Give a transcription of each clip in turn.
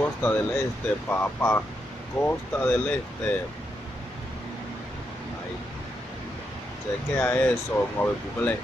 Costa del Este, papá. Costa del Este. Ahí. Chequea eso, mueve Google.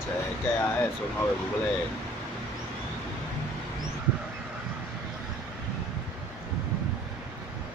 Chequea eso, mueve Google.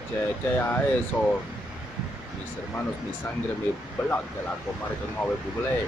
Chequea eso. Mis hermanos, mi sangre, mi blood de la comarca Nueve Bublé.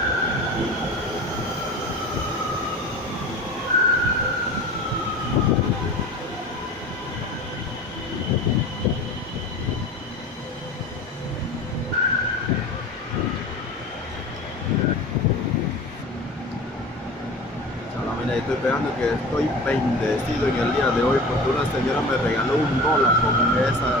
Mira, estoy pegando que estoy bendecido en el día de hoy porque una señora me regaló $1 con esa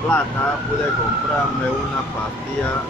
plata. Pude comprarme una pastilla,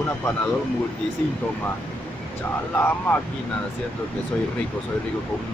una Panadol multisíntoma. Chala máquina, siento que soy rico con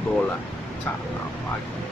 $1. Chala máquina.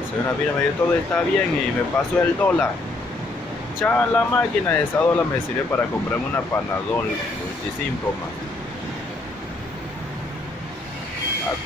La señora mira, me dijo todo está bien y me pasó el $. Chala máquina, esa $1 me sirve para comprarme una Panadol multisíntoma.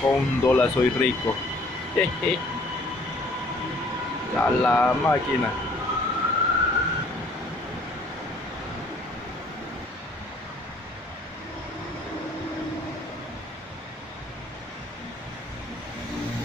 Con $1 soy rico. Chala máquina.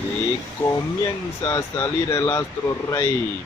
Y comienza a salir el astro rey.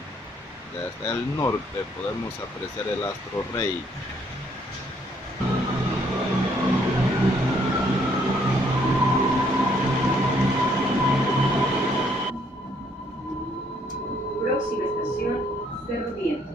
Desde el norte podemos apreciar el astro rey. Próxima estación, Cerro Viento.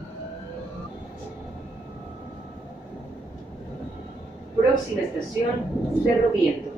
Próxima estación, Cerro Viento.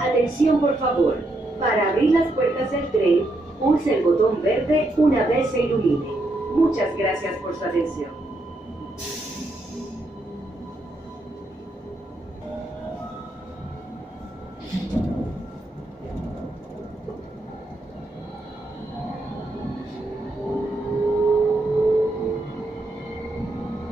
Atención, por favor. Para abrir las puertas del tren, pulse el botón verde una vez se ilumine. Muchas gracias por su atención.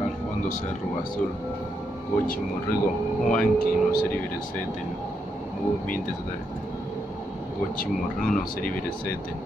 Al fondo Cerro Azul, Cochi Morrigo, Juanqui no servirá seten, Cochi Morrigo no servirá seten.